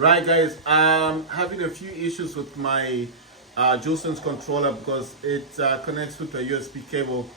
Right, guys. Having a few issues with my Joseph's controller because it connects with a USB cable.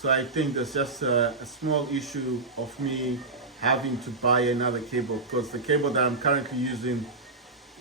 So I think there's just a small issue of me having to buy another cable because the cable that I'm currently using,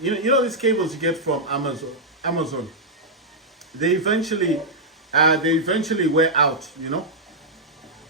you know these cables you get from Amazon, they eventually, they eventually wear out.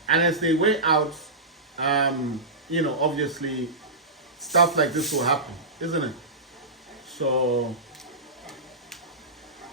And as they wear out, obviously stuff like this will happen, isn't it? So,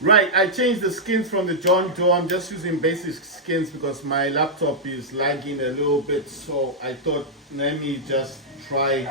right, I changed the skins from the John Doe. I'm just using basic skins because my laptop is lagging a little bit. So I thought, let me just try.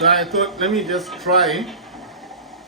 So I thought, let me just try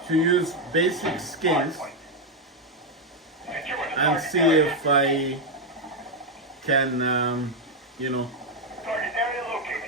to use basic skins and see if I can,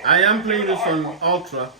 I am playing this on Ultra,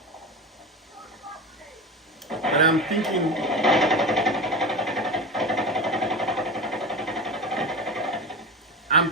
but I'm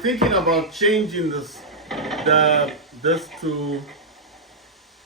thinking about changing this to,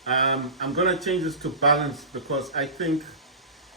I'm gonna change this to balance because I think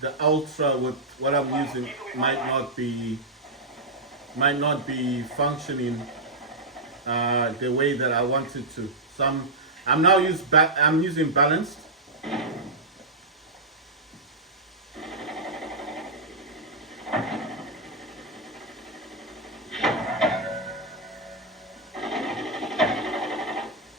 the Ultra with what I'm using might not be functioning the way that I want it to. So I'm using balanced.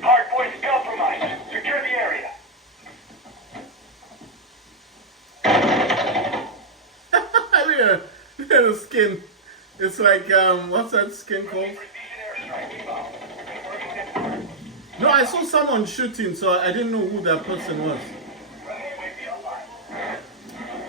Hardpoint compromised. Secure the area. Look at the skin. It's like what's that skin called? No, I saw someone shooting, so I didn't know who that person was.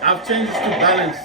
I've changed it to balanced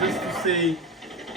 just to see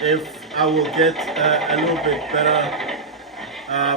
if I will get a little bit better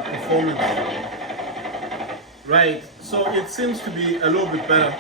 performance. Right, so it seems to be a little bit better.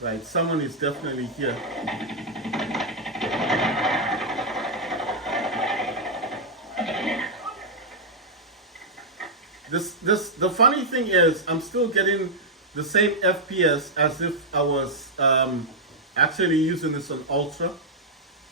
Right, someone is definitely here. The funny thing is, I'm still getting the same FPS as if I was actually using this on Ultra.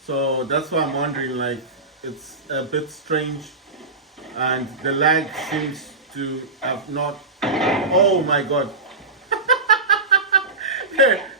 So that's why I'm wondering, like, it's a bit strange, and the lag seems to have not. Oh my God!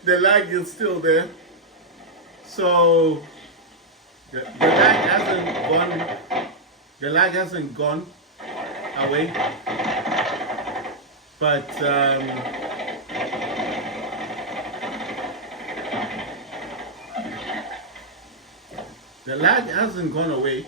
The lag is still there. So the lag hasn't gone. The lag hasn't gone away, but the lag hasn't gone away,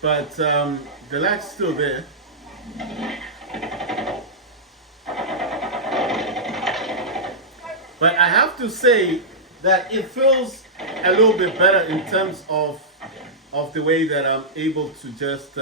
but the lag's still there. But I have to say that it feels a little bit better in terms of the way that I'm able to just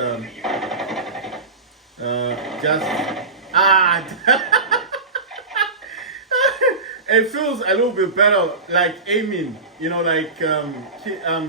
it feels a little bit better, like aiming, like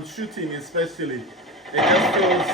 shooting especially. It just feels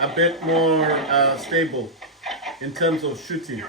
a bit more stable in terms of shooting.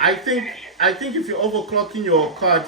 I think if you're overclocking your card,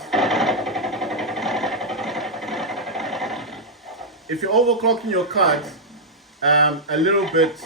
a little bit,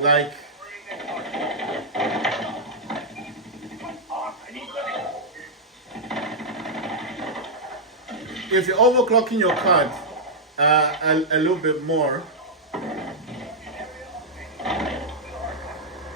like if you're overclocking your card a little bit more,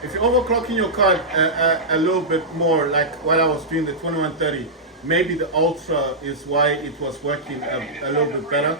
if you're overclocking your card a little bit more, like what I was doing the 2130, maybe the Ultra is why it was working a little bit better.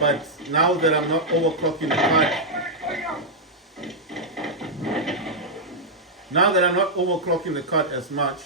But now that I'm not overclocking the card, as much,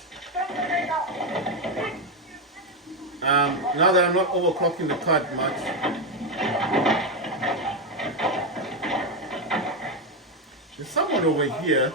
There's someone over here,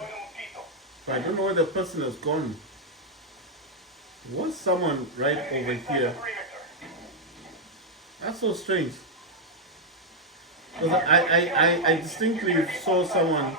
but I don't know where the person has gone. There was someone right over here. That's so strange. Because I distinctly saw someone.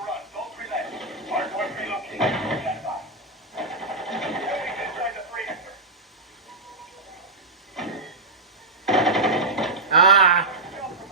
Ah,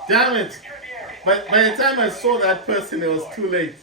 damn it. But by the time I saw that person, it was too late.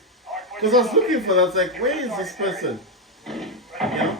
Because I was looking for that. I was like, where is this person? You know?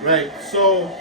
Right, so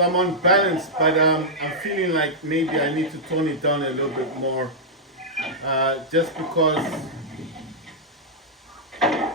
I'm unbalanced, but I'm feeling like maybe I need to tone it down a little bit more. Just because God.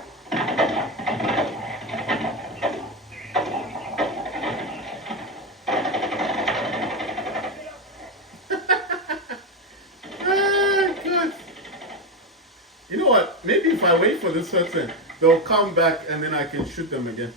You know what? Maybe if I wait for this person, they'll come back and then I can shoot them again.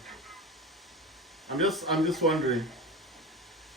I'm just wondering.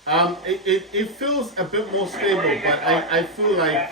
It feels a bit more stable, but I feel like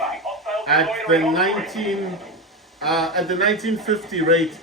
at the 1950 rate,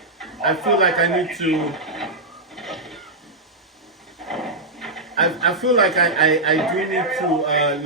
I feel like I need to. I feel like I do need to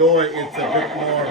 lower it a bit more.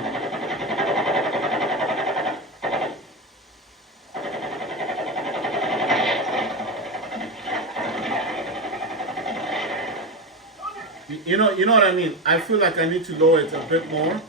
You know what I mean? I feel like I need to lower it a bit more.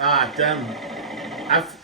Ah, damn.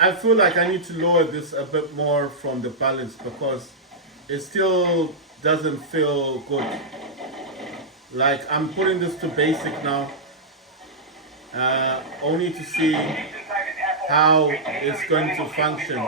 I feel like I need to lower this a bit more from the balance because it still doesn't feel good. Like I'm putting this to basic now, only to see how it's going to function.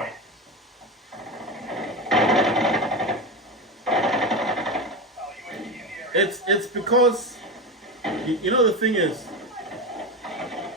It's because you know the thing is,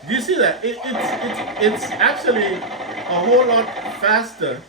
do you see that it's actually a whole lot faster.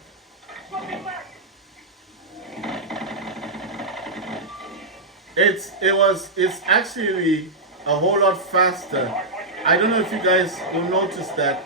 It's actually a whole lot faster. I don't know if you guys will notice that,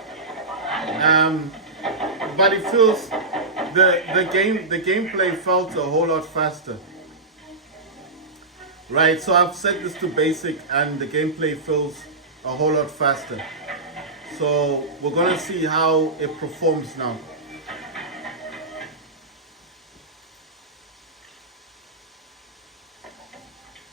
but it feels the gameplay felt a whole lot faster. Right, so I've set this to basic and the gameplay feels a whole lot faster. So we're gonna see how it performs now.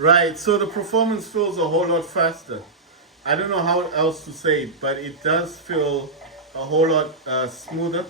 Right, so the performance feels a whole lot faster. I don't know how else to say it, but it does feel a whole lot smoother.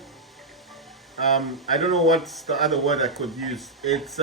I don't know what's the other word I could use. It's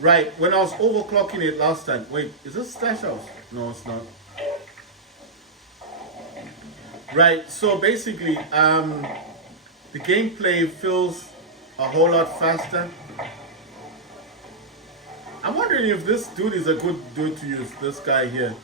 right, when I was overclocking it last time. Wait, is this Stash House? No, it's not. Right, so basically, the gameplay feels a whole lot faster. I'm wondering if this dude is a good dude to use, this guy here.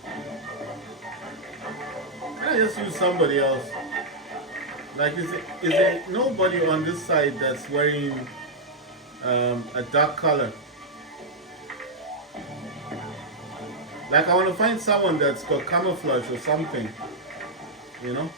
Can I just use somebody else? Like, is there nobody on this side that's wearing a dark color? Like, I want to find someone that's got camouflage or something, you know?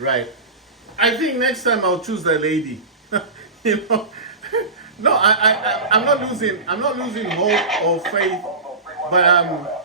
Right. I think next time I'll choose the lady. You know. No, I'm not losing hope or faith, but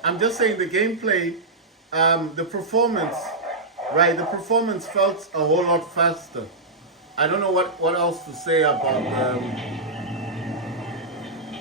I'm just saying the gameplay, the performance, right? The performance felt a whole lot faster. I don't know what else to say about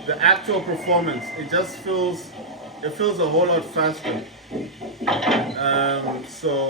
the actual performance. It just feels a whole lot faster.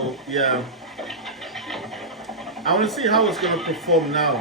So yeah, I want to see how it's gonna perform now.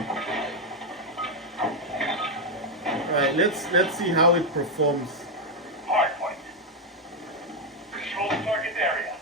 All right, let's see how it performs. Hardpoint. Control the target area.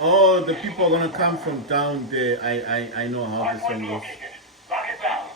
Oh, the people are gonna come from down there. I know how this Hardpoint one goes. located. Lock it down.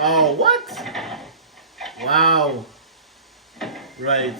Oh, what? Wow. Right.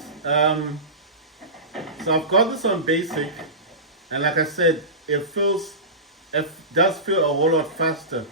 So I've got this on basic, and like I said, it does feel a whole lot faster.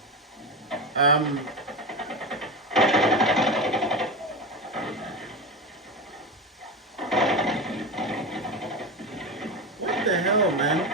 What the hell, man?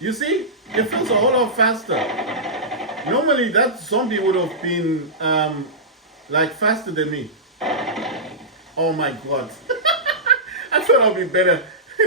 You see, it feels a whole lot faster. Normally, that zombie would have been like faster than me. Oh my god. I thought I'd be better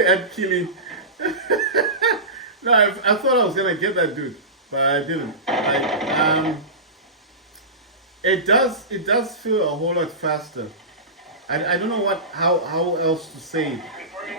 at killing. No, I thought I was gonna get that dude, but I didn't. It does feel a whole lot faster. I don't know how else to say it,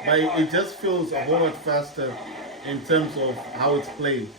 but it just feels a whole lot faster in terms of how it's played.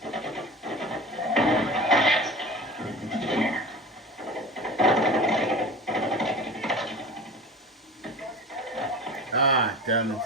Ah, damn it.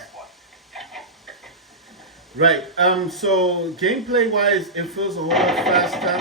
Right, so gameplay wise, it feels a whole lot faster.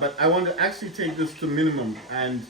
But I want to actually take this to minimum, and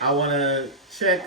I want to check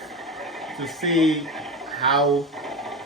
to see how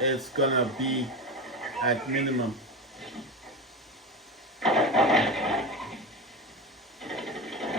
it's gonna be at minimum. So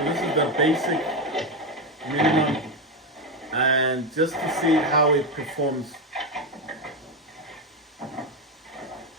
this is the basic minimum, and just to see how it performs.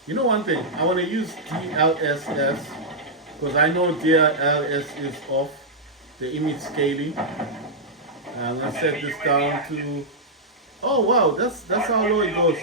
You know one thing, I want to use DLSS because I know DLSS is off, the image scaling. I'm going to set this down to, oh wow, that's how low it goes.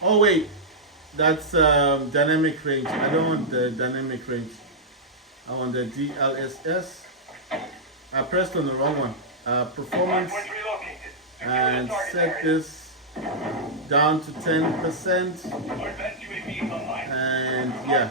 Oh wait, that's dynamic range. I don't want the dynamic range. I want the DLSS. I pressed on the wrong one. Performance, and set this down to 10%, and yeah,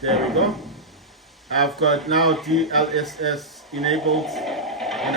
there we go. I've got now DLSS enabled, and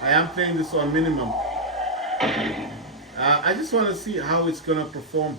I am playing this on minimum. I just want to see how it's gonna perform.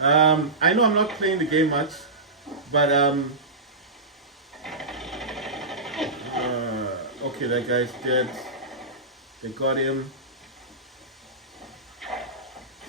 I know I'm not playing the game much, but okay, that guy's dead. They got him.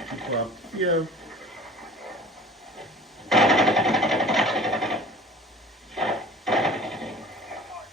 People up here.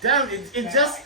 Damn, it just,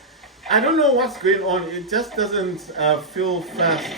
I don't know what's going on. It just doesn't feel fast.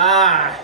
Ah,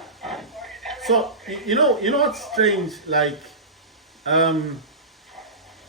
so you know what's strange? Like,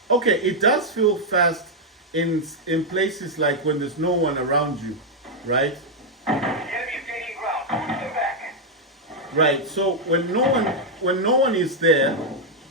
okay, it does feel fast in places like when there's no one around you, right? Right. So when no one is there,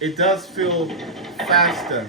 it does feel faster.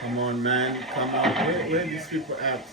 Come on, man. Come on. Where are these people at?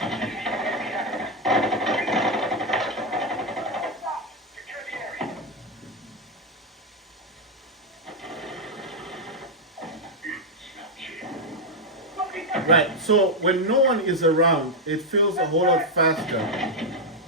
Right, so when no one is around, it feels a whole lot faster.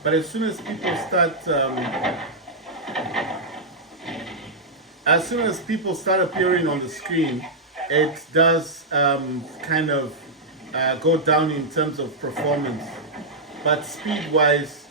But as soon as people start appearing on the screen, it does kind of go down in terms of performance. But speed-wise,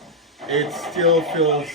it still feels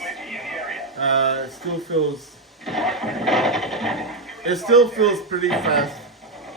pretty fast.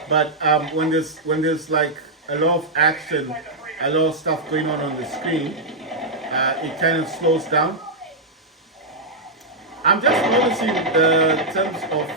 But when there's like a lot of action, a lot of stuff going on the screen, it kind of slows down. I'm just noticing the terms of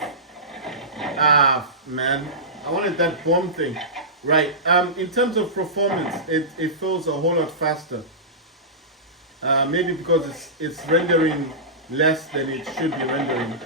man, I wanted that bomb thing. Right. In terms of performance, it feels a whole lot faster. Maybe because it's rendering less than it should be rendering.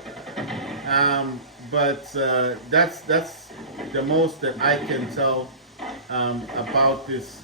But that's the most that I can tell about this.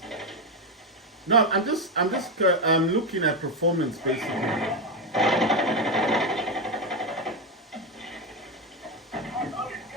No, I'm looking at performance basically.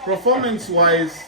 Performance wise,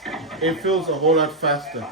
it feels a whole lot faster.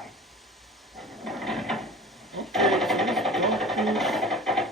Okay, so let's go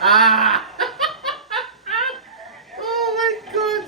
Ah! Oh my god!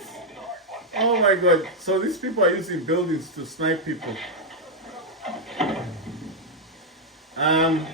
Oh my god! So these people are using buildings to snipe people. Um.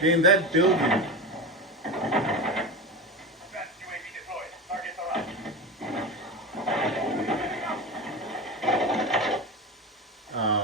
They're in that building.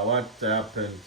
What happened?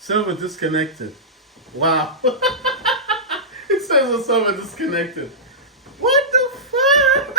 Server disconnected. Wow. It says the server disconnected. What the fuck?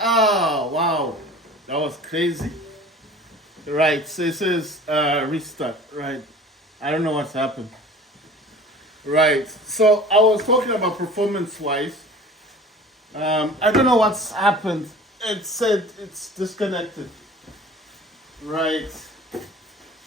Oh, wow. That was crazy. Right, so it says restart. Right. I don't know what's happened. Right. So I was talking about performance wise. I don't know what's happened. It said it's disconnected. Right.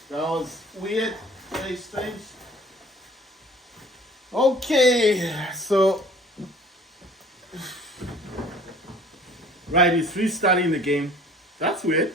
That was weird. Very strange. Okay. So. Right, it's restarting the game. That's weird.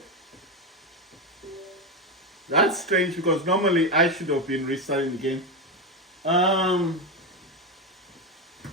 That's strange because normally I should have been restarting the game.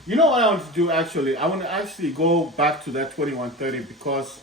You know what I want to do actually? I want to actually go back to that 2130 because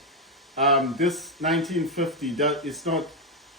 this 1950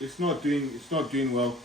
it's not doing well.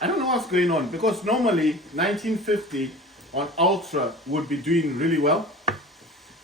I don't know what's going on because normally 1950 on Ultra would be doing really well.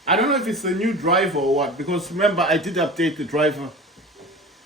I don't know if it's the new driver or what because remember I did update the driver.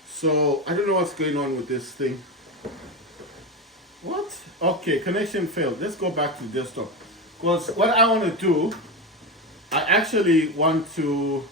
So I don't know what's going on with this thing. What? Okay, connection failed. Let's go back to desktop. Because what I want to do, I actually want to...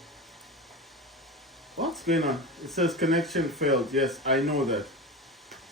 What's going on? It says connection failed. Yes, I know that.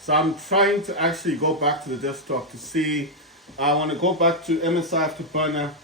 So I'm trying to actually go back to the desktop to see... I want to go back to MSI Afterburner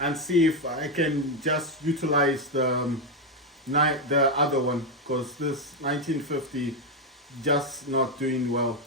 and see if I can just utilize the other one. Because this 1950 just not doing well.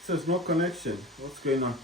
It says no connection. What's going on?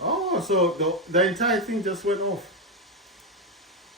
Oh, so the entire thing just went off.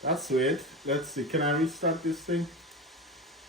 That's weird. Let's see. Can I restart this thing?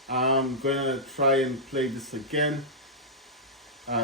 I'm gonna try and play this again.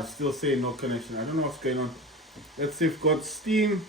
Still saying no connection. I don't know what's going on. Let's see if got Steam.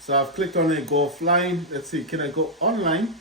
So I've clicked on it, go offline. Let's see. Can I go online?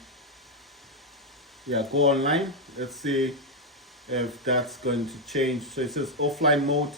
Yeah, go online. Let's see if that's going to change. So it says offline mode.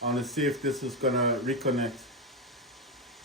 I want to see if this is gonna reconnect.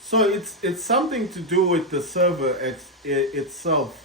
So it's something to do with the server itself,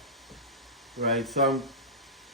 right? So I'm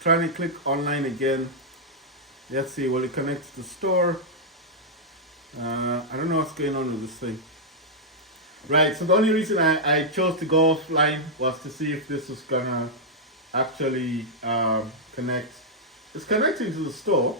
trying to click online again. Let's see, will it connect to the store? I don't know what's going on with this thing. Right, so the only reason I chose to go offline was to see if this is gonna actually connect. It's connecting to the store.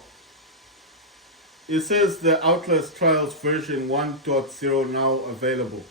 It says the Outlast Trials version 1.0 now available.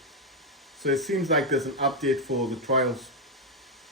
So it seems like there's an update for the trials.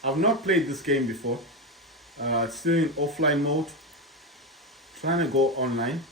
I've not played this game before. It's still in offline mode. Trying to go online.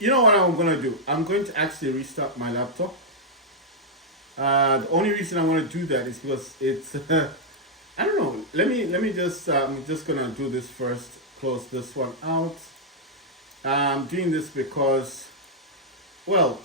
You know what I'm gonna do? I'm going to actually restart my laptop. The only reason I want to do that is because it's I don't know. Let me just I'm just gonna do this first. Close this one out. I'm doing this because, well,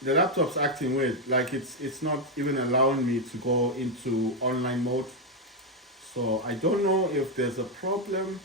the laptop's acting weird. Like it's not even allowing me to go into online mode. So I don't know if there's a problem.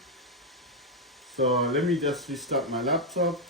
So let me just restart my laptop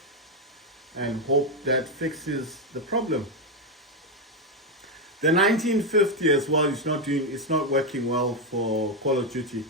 and hope that fixes the problem. The 1950 as well is it's not working well for Call of Duty.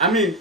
I mean,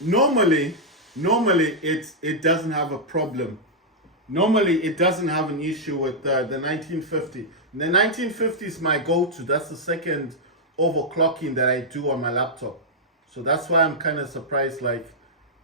normally it doesn't have a problem. Normally it doesn't have an issue with the 1950. The 1950 is my go-to. That's the second overclocking that I do on my laptop. So that's why I'm kind of surprised. Like,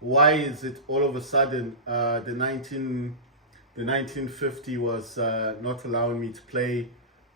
why is it all of a sudden the 1950 was not allowing me to play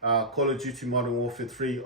Call of Duty Modern Warfare 3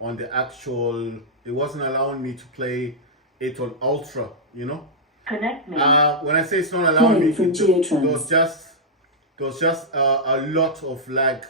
on the actual. It wasn't allowing me to play it on Ultra. You know. Connect me. When I say it's not allowing me, From there Geotrans. was just a lot of lag.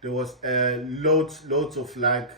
There was loads of lag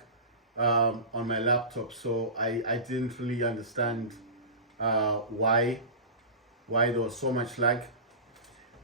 on my laptop, so I didn't really understand why there was so much lag.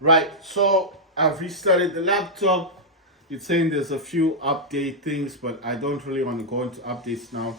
Right, so I've restarted the laptop. It's saying there's a few update things, but I don't really want to go into updates now.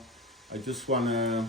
I just want to.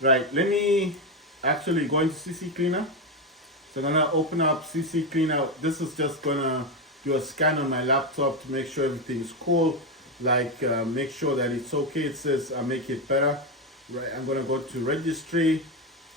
Right, let me actually go into CC Cleaner. So I'm gonna open up CC Cleaner. This is just gonna do a scan on my laptop to make sure everything is cool. Like make sure that it's okay. It says make it better. Right, I'm gonna go to registry,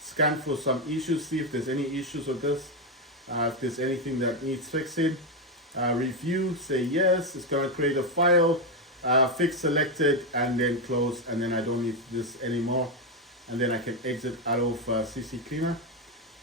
scan for some issues, see if there's any issues with this. If there's anything that needs fixing. Review, say yes. It's gonna create a file. Fix selected, and then close, and then I don't need this anymore. And then I can exit out of CC Cleaner.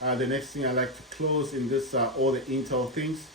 The next thing I like to close in this are all the Intel things.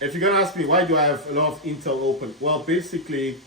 If you're gonna ask me why do I have a lot of Intel open, well, basically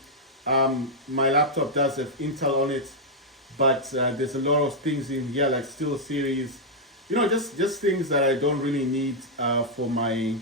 my laptop does have Intel on it, but there's a lot of things in here like Steel Series, you know, just things that I don't really need for my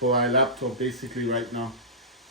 laptop basically right now.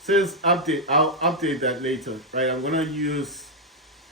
It says update. I'll update that later. Right, I'm gonna use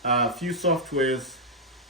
a few softwares.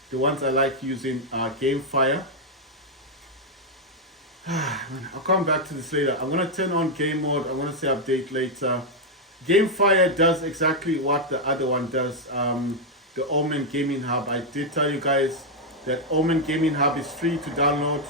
The ones I like using are GameFire. I'll come back to this later. I'm gonna turn on game mode. I'm gonna say update later. GameFire does exactly what the other one does. The Omen Gaming Hub. I did tell you guys that Omen Gaming Hub is free to download.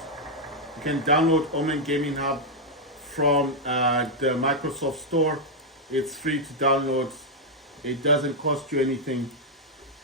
You can download Omen Gaming Hub from the Microsoft Store. It's free to download. It doesn't cost you anything.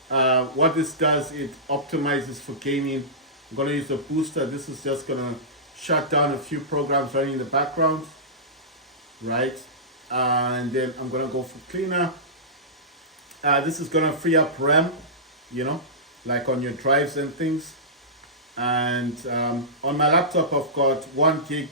What this does, it optimizes for gaming. I'm gonna use a booster. This is just gonna shut down a few programs running in the background, right? And then I'm gonna go for cleaner. This is gonna free up RAM, you know, like on your drives and things. And on my laptop, I've got 1 gig,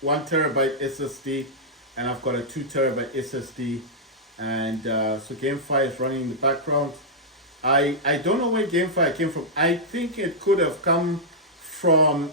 1 terabyte SSD, and I've got a 2 terabyte SSD. And so GameFire is running in the background. I don't know where GameFire came from. I think it could have come from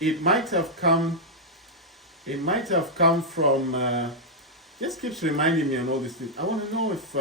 it might have come from just keeps reminding me on all these things. I want to know if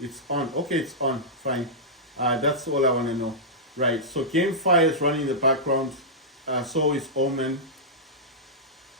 it's on. Okay, it's on. Fine. That's all I want to know. Right. So GameFire is running in the background. So is Omen.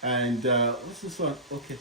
And what's this one? Okay.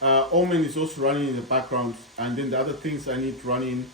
Omen is also running in the background. And then the other things I need running,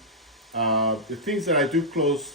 the things that I do close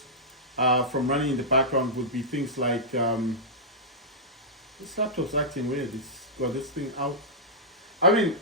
from running in the background would be things like this laptop's acting weird. It's got this thing out. I mean,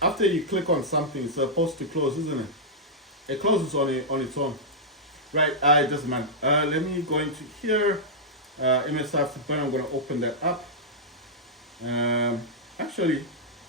after you click on something, it's supposed to close, isn't it? It closes on its own, right? It doesn't matter. Let me go into here. MSI Afterburner. I'm going to open that up. Actually,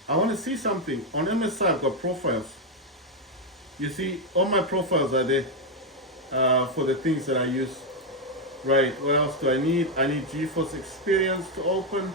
I want to see something on MSI. I've got profiles. You see, all my profiles are there for the things that I use. Right, what else do I need? I need GeForce Experience to open.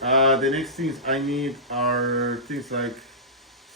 The next things I need are things like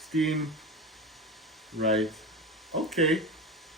Steam. Right, okay,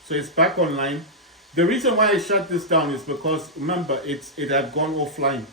so it's back online. The reason why I shut this down is because, remember, it had gone offline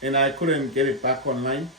and I couldn't get it back online.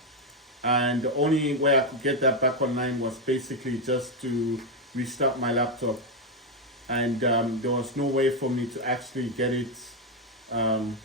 And the only way I could get that back online was basically just to restart my laptop. And there was no way for me to actually get it.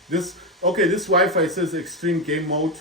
This Wi-Fi says extreme game mode,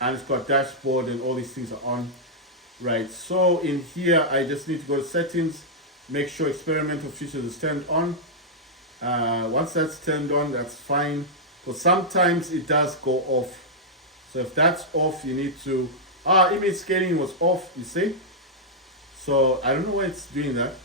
and it's got dashboard and all these things are on. Right, so in here I just need to go to settings, make sure experimental features is turned on. Once that's turned on, that's fine. But sometimes it does go off. So if that's off, you need to image scaling was off, you see. So I don't know why it's doing that.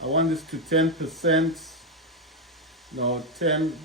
I want this to 10%. No, 10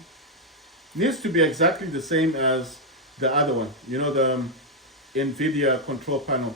needs to be exactly the same as the other one. You know, the NVIDIA control panel.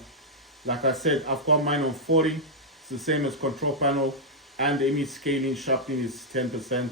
Like I said, I've got mine on 40. It's the same as control panel, and the image scaling sharpening is 10%.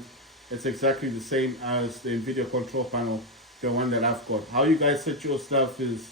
It's exactly the same as the NVIDIA control panel, the one that I've got. How you guys set your stuff is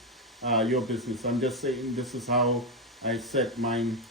your business. I'm just saying this is how I set mine.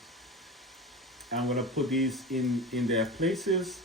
I'm gonna put these in their places,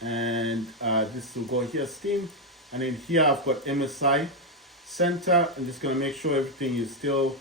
and this will go here, Steam, and then here I've got MSI center. I'm just gonna make sure everything is still.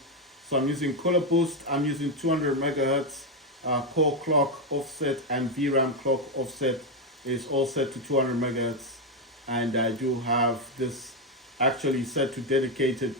So I'm using color boost. I'm using 200 megahertz core clock offset, and VRAM clock offset is all set to 200 megahertz, and I do have this actually set to dedicated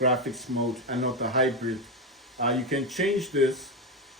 graphics mode and not the hybrid. You can change this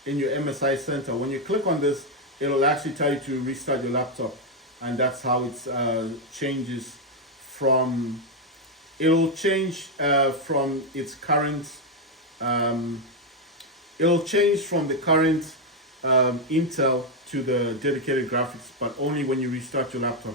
in your MSI center. When you click on this, it'll actually tell you to restart your laptop, and that's how it changes from. It'll change from its current. It'll change from the current Intel to the dedicated graphics, but only when you restart your laptop.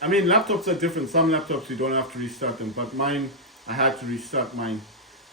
I mean, laptops are different. Some laptops you don't have to restart them, but mine, I had to restart mine.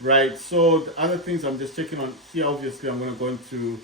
Right, so the other things I'm just checking on here, obviously I'm going to go into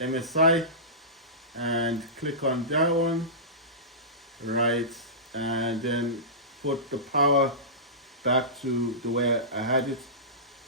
MSI and click on that one, right, and then put the power back to the way I had it.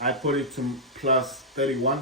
I put it to plus 31.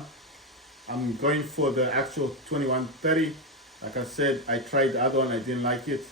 I'm going for the actual 2130. Like I said, I tried the other one, I didn't like it.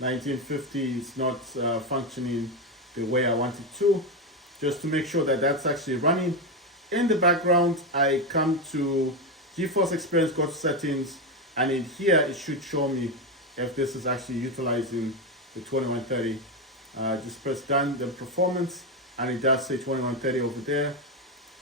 1950 is not functioning the way I want it to. Just to make sure that that's actually running. In the background, I come to GeForce Experience Got settings, and in here it should show me if this is actually utilizing the 2130. Just press done, then performance, and it does say 2130 over there.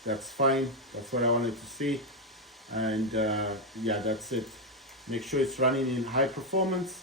That's fine, that's what I wanted to see. And yeah, that's it. Make sure it's running in high performance.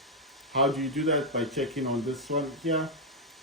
How do you do that? By checking on this one here.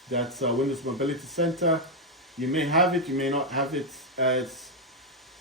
That's Windows Mobility Center. You may have it, you may not have it.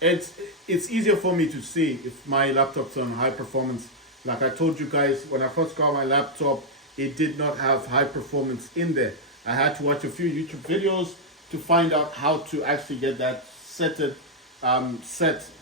It's easier for me to see if my laptop's on high performance. Like I told you guys, when I first got my laptop, it did not have high performance in there. I had to watch a few YouTube videos to find out how to actually get that set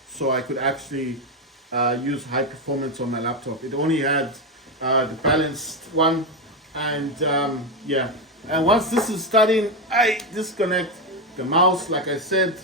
so I could actually use high performance on my laptop. It only had the balanced one, and yeah. And once this is starting, I disconnect the mouse. Like I said,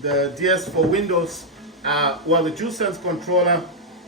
the DS for Windows, well, the DualSense controller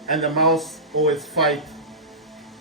and the mouse always fight.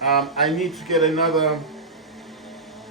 I need to get another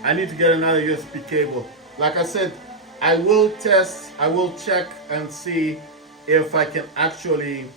USB cable. Like I said, I will test, I will check and see if I can actually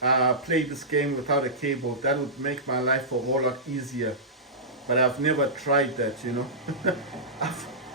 play this game without a cable. That would make my life a whole lot easier. But I've never tried that, you know.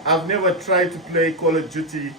I've never tried to play Call of Duty.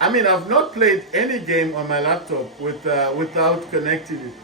I mean, I've not played any game on my laptop without connecting it.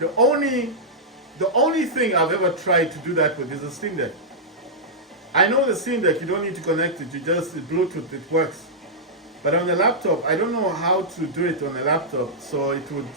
The only thing I've ever tried to do that with is a Steam Deck. I know the Steam Deck, you don't need to connect it, you just Bluetooth, it works. But on the laptop, I don't know how to do it on a laptop, so it would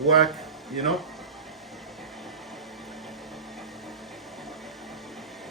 work, you know.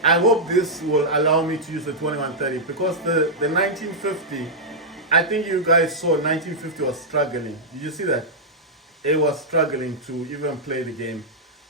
I hope this will allow me to use the 2130, because the 1950, I think you guys saw 1950 was struggling. Did you see that? It was struggling to even play the game.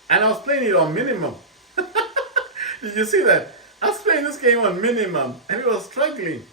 And I was playing it on minimum. Did you see that? I was playing this game on minimum and it was struggling.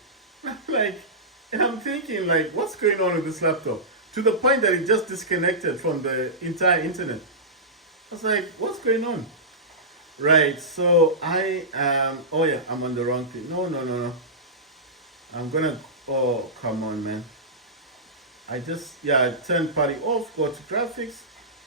Like, and I'm thinking, like, what's going on with this laptop? To the point that it just disconnected from the entire internet. I was like, what's going on? Right, so I am, oh yeah, I'm on the wrong thing. No. I'm gonna, oh, come on, man. I turned party off, go to graphics,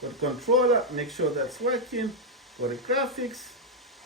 go to controller, make sure that's working, go to graphics,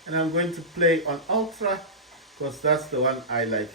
and I'm going to play on Ultra, because that's the one I like.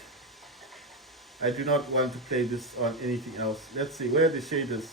I do not want to play this on anything else. Let's see, where are the shaders?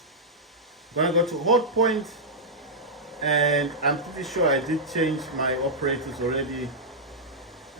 I'm gonna go to hot point. And I'm pretty sure I did change my operators already.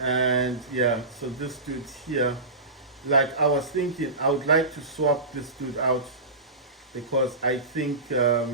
And yeah, so this dude's here. Like, I was thinking I would like to swap this dude out, because I think there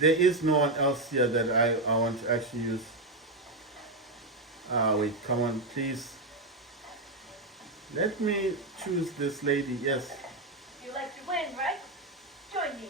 is no one else here that I want to actually use. Wait, come on, please. Let me choose this lady. Yes. You You like to win, right? Join me.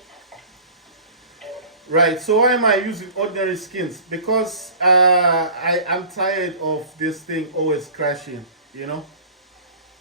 Right, so why am I using ordinary skins? Because I'm tired of this thing always crashing, you know?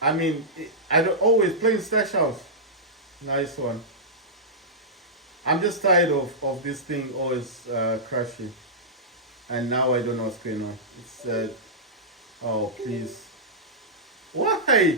I mean, I don't always playing Stash House. Nice one. I'm just tired of this thing always crashing. And now I don't know what's going on. It's, oh, please. Why?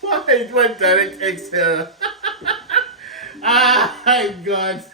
Why do I direct X error? Ah, my God.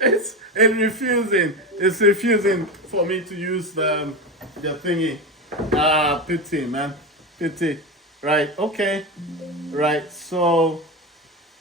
It's refusing. It's refusing for me to use the thingy. Ah, pity, man. Pity. Right, okay. Right, so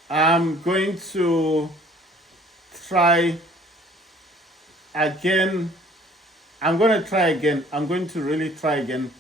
I'm going to try again. I'm going to try again. I'm going to really try again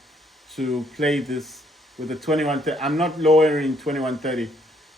to play this with the 2130. I'm not lowering 2130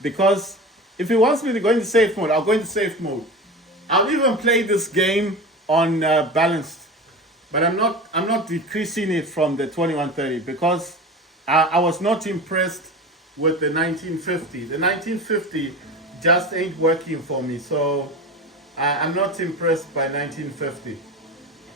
because if he wants me to go into safe mode, I'll go into safe mode. I'll even play this game on balanced, but I'm not decreasing it from the 2130 because I was not impressed with the 1950. The 1950 just ain't working for me, so I'm not impressed by 1950.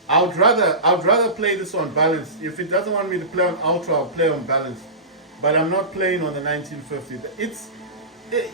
I'd rather play this on balance. If it doesn't want me to play on ultra, I'll play on balance. But I'm not playing on the 1950.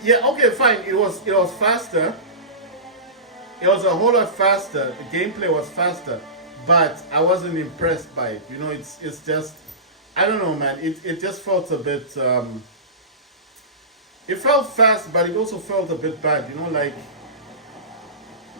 Yeah, okay, fine. It was faster. It was a whole lot faster. The gameplay was faster, but I wasn't impressed by it. You know, it's just, I don't know, man. It just felt a bit. It felt fast, but it also felt a bit bad. You know, like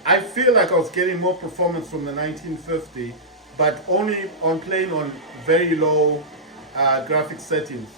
I feel like I was getting more performance from the 1950, but only on playing on very low graphic settings,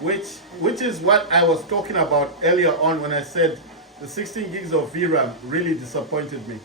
which is what I was talking about earlier on when I said the 16 gigs of VRAM really disappointed me.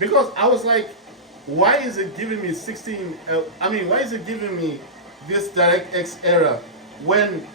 Because I was like, why is it giving me 16? Why is it giving me this DirectX error when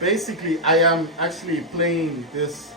basically I am actually playing this?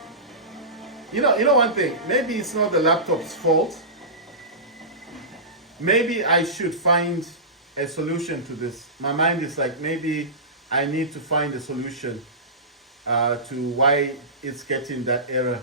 You know one thing. Maybe it's not the laptop's fault. Maybe I should find a solution to this. My mind is like, maybe I need to find a solution to why it's getting that error.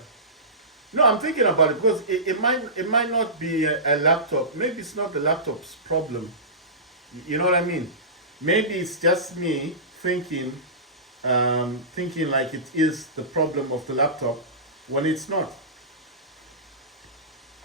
No, I'm thinking about it because it might not be a laptop. Maybe it's not the laptop's problem. You know what I mean? Maybe it's just me thinking like it is the problem of the laptop when it's not.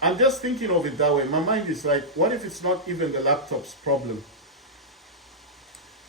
I'm just thinking of it that way. My mind is like, what if it's not even the laptop's problem?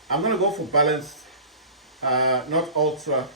I'm gonna go for balanced, not ultra.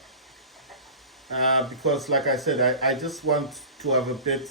Because like I said, I just want to have a bit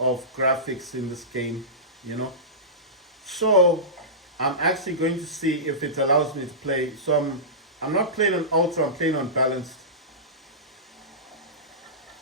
of graphics in this game, you know. So I'm actually going to see if it allows me to play. So I'm not playing on ultra, I'm playing on balanced.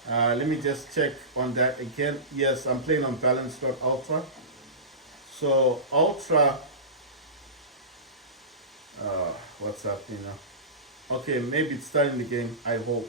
Let me just check on that again. Yes, I'm playing on balanced, not ultra. So ultra, what's happening now? Okay, maybe it's starting the game, I hope.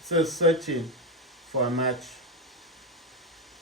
It says searching for a match.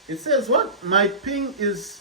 It says what? My ping is,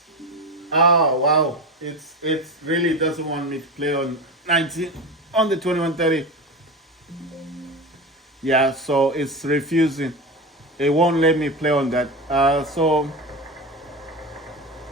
oh wow, it really doesn't want me to play on 19 on the 2130. Yeah, so it's refusing. It won't let me play on that. So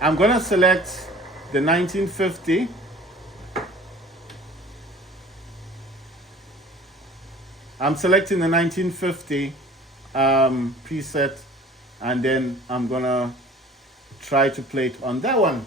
I'm gonna select the 1950. I'm selecting the 1950 preset, and then I'm gonna try to play it on that one.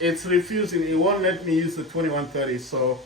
It's refusing. It won't let me use the 2130, so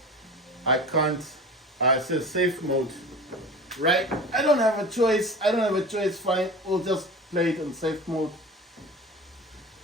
I can't. It says safe mode. Right? I don't have a choice. Fine. We'll just play it in safe mode.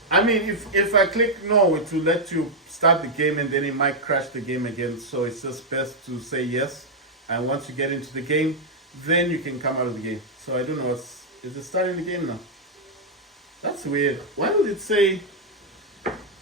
I mean, if I click no, it will let you start the game, and then it might crash the game again. So it's just best to say yes. And once you get into the game, then you can come out of the game. So I don't know. Is it starting the game now? That's weird. Why would it say?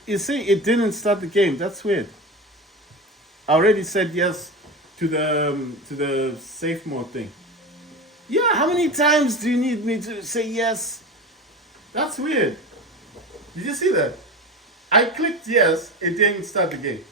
You see, it didn't start the game. That's weird. I already said yes to the safe mode thing. Yeah, how many times do you need me to say yes? That's weird. Did you see that? I clicked yes, it didn't start the game.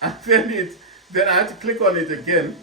And then I had to click on it again.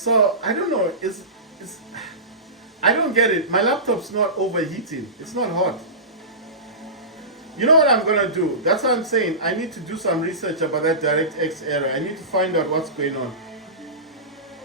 So I don't know. It's I don't get it. My laptop's not overheating. It's not hot. You know what I'm gonna do? That's what I'm saying. I need to do some research about that DirectX error. I need to find out what's going on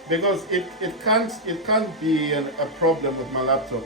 because it can't be a problem with my laptop.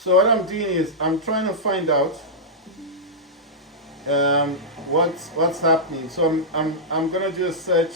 So what I'm doing is I'm trying to find out um, what's happening. So I'm gonna do a search.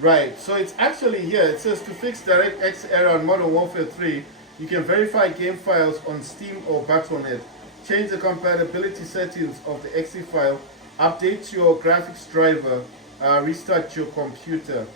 Right, so it's actually here. It says to fix DirectX error on Modern Warfare 3, you can verify game files on Steam or Battle.net, change the compatibility settings of the exe file, update your graphics driver, restart your computer.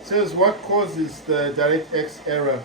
It says what causes the DirectX error.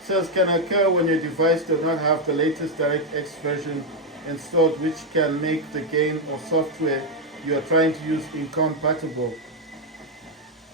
It says can occur when your device does not have the latest DirectX version installed, which can make the game or software you are trying to use incompatible.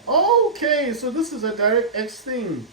Okay, so this is a DirectX thing.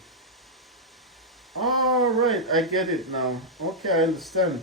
All right, I get it now. Okay, I understand.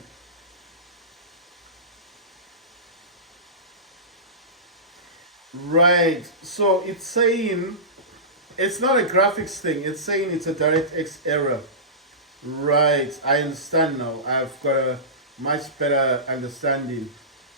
Right, so it's saying it's not a graphics thing. It's saying it's a DirectX error. Right, I understand now. I've got a much better understanding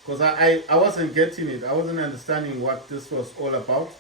because I wasn't getting it. I wasn't understanding what this was all about.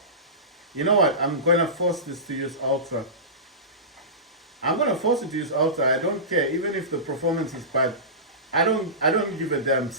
You know what? I'm gonna force this to use Ultra. I'm gonna force it to use Ultra. I don't care, even if the performance is bad. I don't give a damn.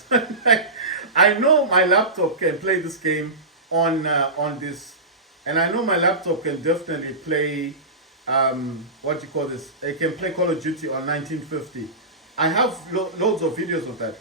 I know my laptop can play this game on this, and I know my laptop can definitely play what you call this. It can play Call of Duty on 1950. I have loads of videos of that.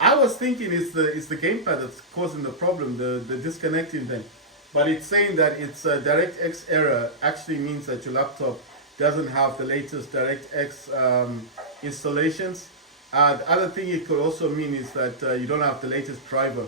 I was thinking it's the gamepad that's causing the problem, the disconnecting thing. But it's saying that it's a DirectX error actually means that your laptop doesn't have the latest DirectX installations. The other thing it could also mean is that you don't have the latest driver.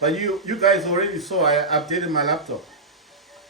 But you guys already saw I updated my laptop.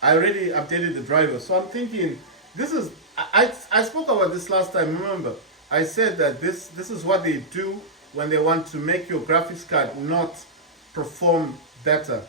I already updated the driver. So I'm thinking this is I spoke about this last time, remember? I said that this is what they do when they want to make your graphics card not perform better.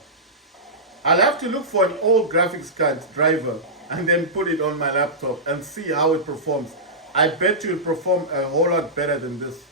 I'll have to look for an old graphics card driver and then put it on my laptop and see how it performs. I bet you it perform a whole lot better than this.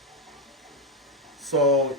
So,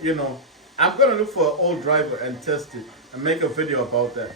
I'm gonna look for an old driver and test it and make a video about that.